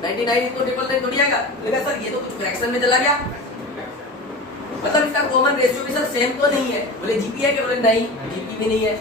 99 into 999 थोड़ी आएगा। लेकिन सर ये तो कुछ फ्रैक्शन में चला गया, मतलब इसका कॉमन रेशियो भी सर सेम तो नहीं है। बोले जीपी है क्या? बोले नहीं जीपी भी नहीं है।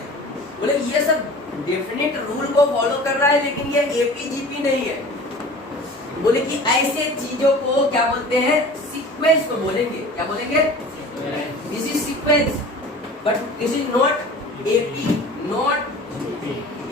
बोले ये सब डेफिनेट रूल को फॉलो कर रहा है, लेकिन ये एपी जीपी नहीं है। बोले कि ऐसे चीजों को क्या बोलते हैं? सीक्वेंस को बोलेंगे। क्या बोलेंगे? This is sequence, but this is not AP, not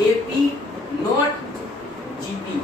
AP not GP.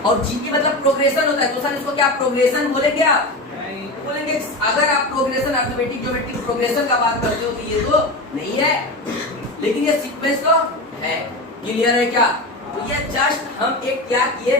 और जीपी मतलब प्रोग्रेशन होता है, तो सर इसको क्या प्रोग्रेशन बोलेंगे आप? बोलेंगे अगर आप प्रोग्रेशन अर्थमेटिक ज्योमेट्रिक प्रोग्रेशन का बात करते हो तो ये तो नहीं है, लेकिन ये सीक्वेंस तो है। क्लियर है क्या? तो ये जस्ट हम एक क्या किए,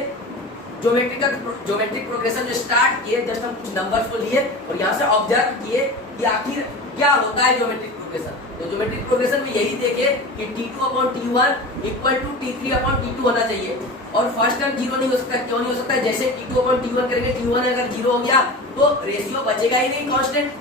ज्योमेट्रिक प्रोग्रेशन जो स्टार्ट किए, जस्ट हम कुछ नंबर्स को लिए और यहाँ से ऑब्जर्व किए कि आखिर क्या होता है ज्योमेट्रिक प्रोग्रेशन। तो ज्योमेट्रिक प्रोग्रेशन में यही देखे कि T2/T1 इक्वल टू T3/T2 होना चाहिए, और फर्स्ट टर्म जीरो नहीं हो सकता। क्यों नहीं हो सकता? जैसे T2/T1 करेंगे, T1 अगर जीरो हो गया तो रेशियो बचेगा ही नहीं, कांस्टेंट,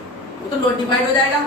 वो तो नोटिफाइड हो जाएगा,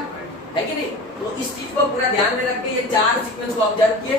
है कि नहीं? तो इस चीज को पूरा ध्यान में रख के ये चार सीक्वेंस को ऑब्जर्व किए।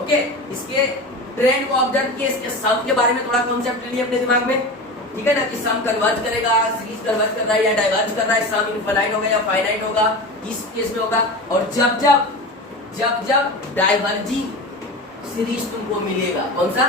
ओके, इसके ट्रेंड को ऑब्जर्व किए, इसके सम के बारे में थोड़ा कॉन्सेप्ट लिए अपने दिमाग में, ठीक है ना, कि सम कन्वर्ज करेगा, सीरीज कन्वर्ज कर रहा है या डाइवर्ज कर रहा है, सम इनफाइनाइट होगा या फाइनाइट होगा, किस केस में होगा, और जब जब डाइवर्जिंग सीरीज तुमको मिलेगा, कौन सा?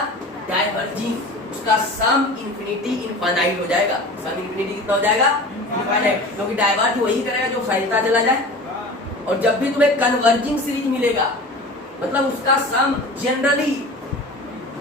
डाइवर्जिंग, उसका सम इन्फिनिटी इनफाइनाइट हो जाएगा। सम इन्फिनिटी कितना हो जाएगा? इनफाइनाइट, क्योंकि डाइवर्ज वही करेगा जो फैलता चला जाए। और जब भी तुम्हें कन्वर्जिंग सीरीज मिलेगा, मतलब उसका सम जनरली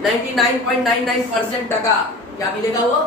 99.99% टका क्या मिलेगा? वो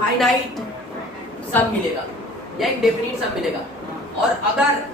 फाइनाइट सम मिलेगा या एक डेफिनिट सम मिलेगा। और अगर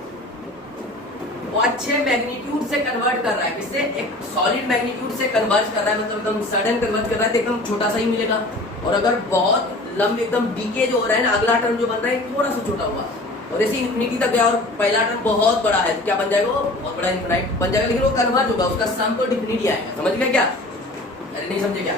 वो अच्छे मैग्नीट्यूड से कन्वर्ट कर रहा है, किससे? एक सॉलिड मैग्नीट्यूड से कन्वर्ट कर रहा है, मतलब एकदम सडन कन्वर्ट कर रहा है, तो एकदम छोटा सा ही मिलेगा। और अगर बहुत लंबे एकदम डीके जो हो रहा है ना, अगला टर्म जो बन रहा है थोड़ा सा छोटा हुआ और ऐसे इन्फिनिटी तक गया और पहला टर्म बहुत बड़ा है, तो क्या बन जाएगा? वो बहुत बड़ा इनफिनाइट बन जाएगा, लेकिन वो कन्वर्ज होगा, उसका सम तो डिफिनिटी आएगा। समझ गया क्या? अरे नहीं समझे क्या?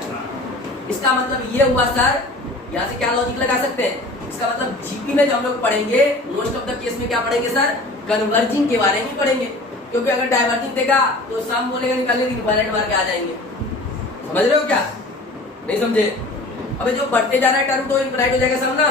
इसका मतलब ये हुआ सर, यहाँ से क्या लॉजिक लगा सकते हैं? इसका मतलब जीपी में जो हम लोग पढ़ेंगे, मोस्ट ऑफ द केस में क्या पढ़ेंगे सर? कन्वर्जिंग के बारे में पढ़ेंगे, क्योंकि अगर डाइवर्जिंग देगा तो सम बोलेगा निकालने के इनफाइनाइट मार के आ जाएंगे। समझ रहे हो क्या? नहीं समझे? अबे जो बढ़ते जा रहा है टर्म तो इनफाइनाइट हो जाएगा सम ना,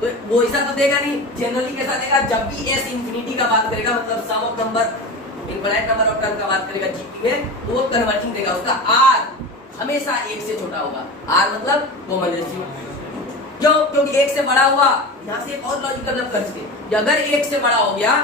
तो वो ऐसा तो देगा नहीं। जनरली कैसा देगा? जब भी एस इन्फिनिटी का बात करेगा, मतलब sum of number infinite number of term का बात करेगा जीपी में, तो वो कन्वर्जिंग देगा, उसका आर हमेशा एक से छोटा होगा। आर मतलब कॉमन रेशियो। क्यों? क्योंकि एक से बड़ा हुआ, यहाँ से एक और लॉजिक डेवलप कर सकते हैं कि अगर एक से बड़ा हो गया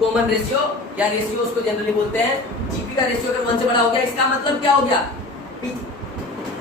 कॉमन रेशियो या रेशियो उसको जनरली बोलते हैं, जीपी का रेशियो अगर 1 से बड़ा हो गया, इसका मतलब क्या हो गया?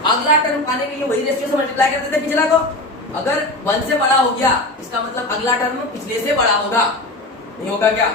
अगला टर्म पाने के लिए वही रेशियो से मल्टीप्लाई करते थे पिछला को। अगर 1 से बड़ा हो गया, इसका मतलब अगला टर्म पिछले से बड़ा होगा, नहीं होगा क्या?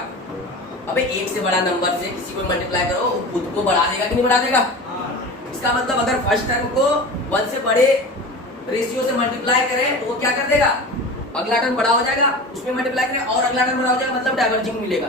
अबे एक से बड़ा नंबर से किसी को मल्टीप्लाई करो, खुद को बढ़ा देगा कि नहीं बढ़ा देगा? इसका मतलब अगर फर्स्ट टर्म को 1 से बड़े रेशियो से मल्टीप्लाई करें तो वो क्या कर देगा? अगला टर्म बड़ा हो जाएगा, उसमें मल्टीप्लाई करें और अगला टर्म बड़ा हो जाएगा, मतलब डाइवर्जिंग मिलेगा।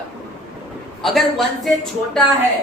अगर 1 से छोटा है,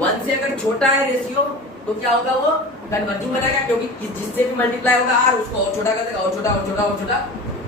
1 से अगर छोटा है रेशियो, तो क्या होगा? वो कन्वर्जिंग बनेगा, क्योंकि जिससे भी मल्टीप्लाई होगा आर, उसको और छोटा कर देगा, और छोटा और छोटा और छोटा,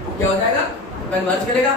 वो क्या हो जाएगा? कन्वर्ज करेगा।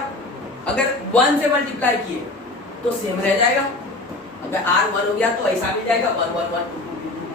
अगर 1 से मल्टीप्लाई किए तो सेम रह जाएगा। अगर आर 1 हो गया तो ऐसा मिल जाएगा 1 1 1 2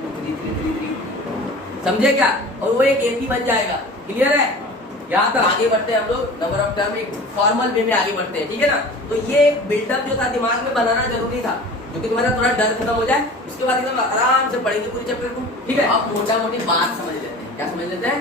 2 3 3 3 3। समझे क्या? और वो एक एपी बन जाएगा। क्लियर है? यहाँ तक आगे बढ़ते हैं हम लोग, नंबर ऑफ टर्म एक फॉर्मल वे में आगे बढ़ते हैं, ठीक है ना? तो ये एक बिल्डअप जो था दिमाग में बनाना जरूरी था, जो कि तुम्हारा थोड़ा डर खत्म हो जाए, उसके बाद एकदम आराम से पढ़ेंगे पूरी चैप्टर को, ठीक है? अब मोटा मोटी बात समझ लेते हैं। क्या समझ लेते हैं?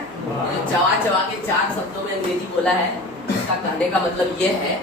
जो चबा चबा के 4 शब्दों में अंग्रेजी बोला है, इसका कहने का मतलब ये है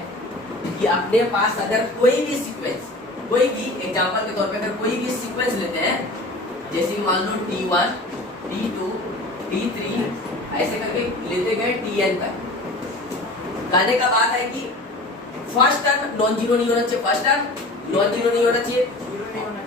कि अपने पास अगर कोई भी सीक्वेंस, कोई भी एग्जांपल के तौर पे अगर कोई भी सीक्वेंस लेते हैं, जैसे मान लो T1 T2 T3 ऐसे करके लेते गए Tn तक, कहने का बात है कि फर्स्ट टर्म नॉन जीरो नहीं होना चाहिए, फर्स्ट टर्म नॉन जीरो नहीं होना चाहिए,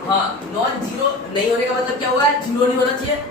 हाँ नॉन जीरो नहीं होने का मतलब क्या हुआ? जीरो नहीं होना चाहिए।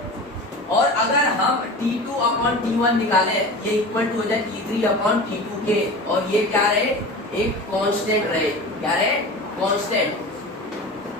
और अगर हम T2/T1 निकाले, ये इक्वल टू हो जाए T3/T2 के, और ये क्या रहे? एक कांस्टेंट रहे। क्या रहे? कांस्टेंट।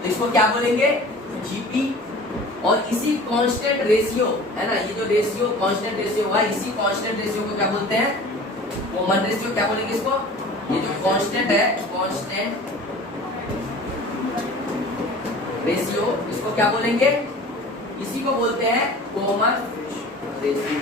तो इसको क्या बोलेंगे? जीपी। और इसी कांस्टेंट रेशियो है ना, ये जो रेशियो कांस्टेंट रेशियो हुआ, इसी कांस्टेंट रेशियो को क्या बोलते हैं? Common ratio. क्या बोलेंगे इसको? ये जो कांस्टेंट है, कांस्टेंट रेशियो, इसको क्या बोलेंगे? इसी को बोलते हैं कॉमन रेशियो,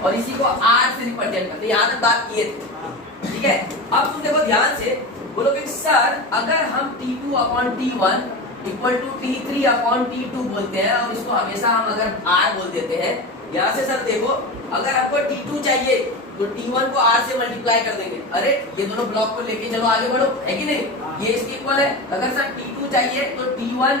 और इसी को आर से रिप्रेजेंट करते हैं। यहाँ तक बात किए थे, ठीक है? अब तुम देखो ध्यान से, बोलोगे सर अगर हम T2/T1 इक्वल टू T3/T2 बोलते हैं, और इसको हमेशा हम अगर R बोल देते हैं, यहाँ से सर देखो, अगर आपको T2 चाहिए तो T1 को R से मल्टीप्लाई कर देंगे। अरे ये दोनों ब्लॉक को लेके चलो आगे बढ़ो, है कि नहीं? ये इसके इक्वल है। अगर सर T2 चाहिए तो T1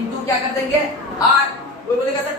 इंटू क्या कर देंगे R। कोई बोलेगा सर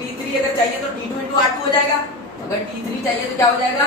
T3 अगर चाहिए तो T2 इंटू R2 हो जाएगा। अगर T3 चाहिए तो क्या हो जाएगा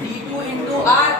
T2 इंटू R।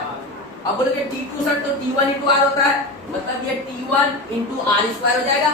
अब बोलोगे T2 सर तो T1 इंटू R होता है, मतलब ये T1 इंटू R स्क्वायर हो जाएगा,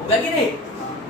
होगा कि नहीं?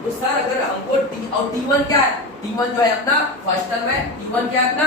तो सर अगर हमको और T1 क्या है, T1 जो है अपना फर्स्ट टर्म है, T1 क्या है अपना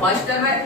फर्स्ट टर्म है।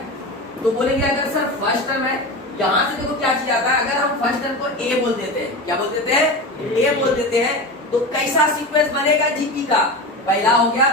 तो बोलेंगे अगर सर फर्स्ट टर्म है, यहाँ से देखो क्या चीज आता है, अगर हम फर्स्ट टर्म को A बोल देते हैं, क्या बोल देते हैं A बोल देते हैं, तो कैसा सीक्वेंस बनेगा जीपी का? पहला हो गया,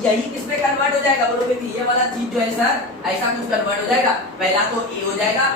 यही किस में कन्वर्ट हो जाएगा? बोलोगे कि ये वाला चीज जो है सर ऐसा कुछ कन्वर्ट हो जाएगा। पहला तो A हो जाएगा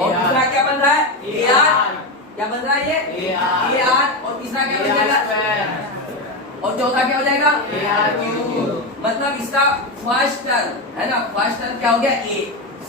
और दूसरा क्या बन रहा है AR। क्या बन रहा है ये AR, और तीसरा क्या बन जाएगा और चौथा क्या हो जाएगा AR। मतलब इसका फर्स्ट टर्म है ना, फर्स्ट टर्म क्या हो गया A,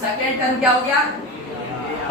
सेकेंड टर्म क्या हो गया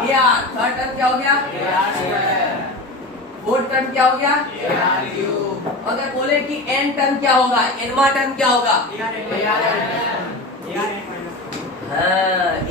AR, थर्ड टर्म क्या हो गया AR, फोर्थ टर्म क्या हो गया AR। अगर बोले कि n टर्म क्या होगा, nवा टर्म क्या होगा हाँ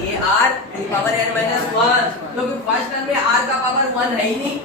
AR की पावर n माइनस 1, क्योंकि फर्स्ट टर्म में R का पावर 1 है ही नहीं।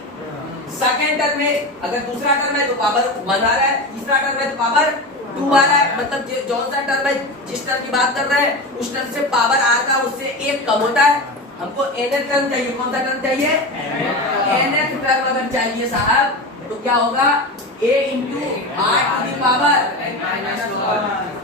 सेकेंड टर्म में अगर दूसरा टर्म है तो पावर 1 आ रहा है, तीसरा टर्म है तो पावर 2 आ रहा है, मतलब जो सा टर्म है जिस टर्म की बात कर रहे हैं उस टर्म से पावर R का उससे 1 कम होता है। हमको nth टर्म चाहिए, कौन सा टर्म चाहिए nth टर्म अगर चाहिए साहब तो क्या होगा A into R to the power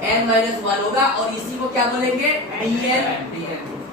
n minus 1 होगा, और इसी को क्या बोलेंगे Tn।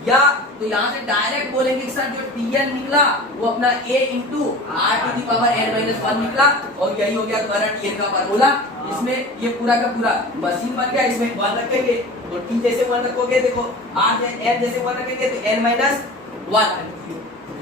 या तो यहाँ से डायरेक्ट बोलेंगे कि सर जो Tn निकला वो अपना A into R to the power n minus 1 निकला, और यही हो गया तुम्हारा Tn का फार्मूला। इसमें ये पूरा का पूरा मशीन बन गया। इसमें 1 रखेंगे तो T जैसे 1 रखोगे, देखो R n जैसे 1 रखेंगे तो n माइनस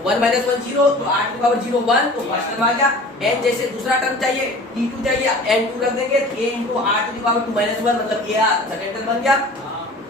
1 माइनस 1 0, तो R की पावर 0 1, तो फर्स्ट टर्म आ गया। n जैसे दूसरा टर्म चाहिए T2 चाहिए, n2 रख देंगे तो A into R to the power 2 minus 1, मतलब AR सेकंड टर्म बन गया।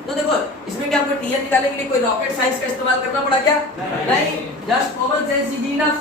तो देखो इसमें क्या हमको Tn निकालने के लिए कोई रॉकेट साइंस का इस्तेमाल करना पड़ा क्या? नहीं, just common sense is enough,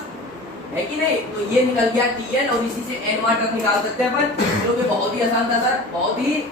है कि नहीं? तो ये निकल गया Tn, और इसी से n टर्म निकाल सकते हैं अपन। जो कि बहुत ही आसान था सर, बहुत ही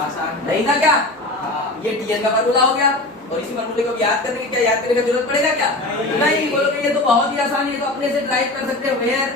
आसान नहीं था क्या? ये Tn का फार्मूला हो गया, और इसी फार्मूले को याद करने की क्या याद करने का जरूरत पड़ेगा क्या? नहीं, बोलोगे ये तो बहुत ही आसान है, ये तो अपने से ड्राइव कर सकते हैं। वेयर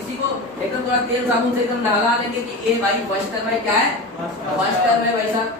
इसी को एकदम थोड़ा तेल साबुन से एकदम नहला लेंगे कि ए भाई फर्स्ट टर्म है, क्या है फर्स्ट टर्म है भाई साहब,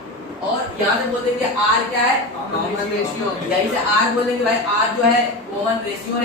और यहाँ से बोल देंगे R क्या है कॉमन रेशियो, यहीं से R बोल देंगे भाई R जो है कॉमन रेशियो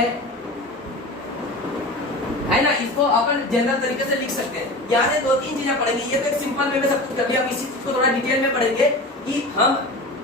है ना। इसको अपन जनरल तरीके से लिख सकते हैं। यहाँ से 2-3 चीजें पढ़ेंगे, ये तो एक सिंपल वे में सब कुछ कर लिया। हम इसी चीज को थोड़ा डिटेल में पढ़ेंगे कि हम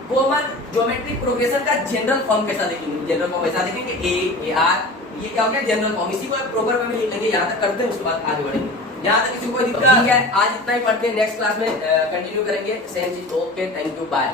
कॉमन ज्योमेट्रिक प्रोग्रेशन का जनरल फॉर्म कैसा देखेंगे। जनरल फॉर्म ऐसा देखेंगे A AR, ये क्या हो गया जनरल फॉर्म। इसी को प्रॉपर वे में लिख लेंगे, यहाँ तक करते हैं, उसके बाद आगे बढ़ेंगे। यहाँ तक किसी को दिक्कत नहीं है, आज इतना ही पढ़ते हैं, नेक्स्ट क्लास में कंटिन्यू करेंगे सेम चीज। Okay, thank you, bye.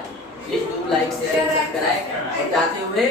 Please do like share subscribe. जाते हुए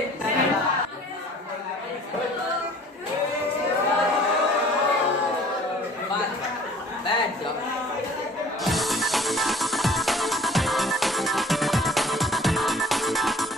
बैठ जाओ।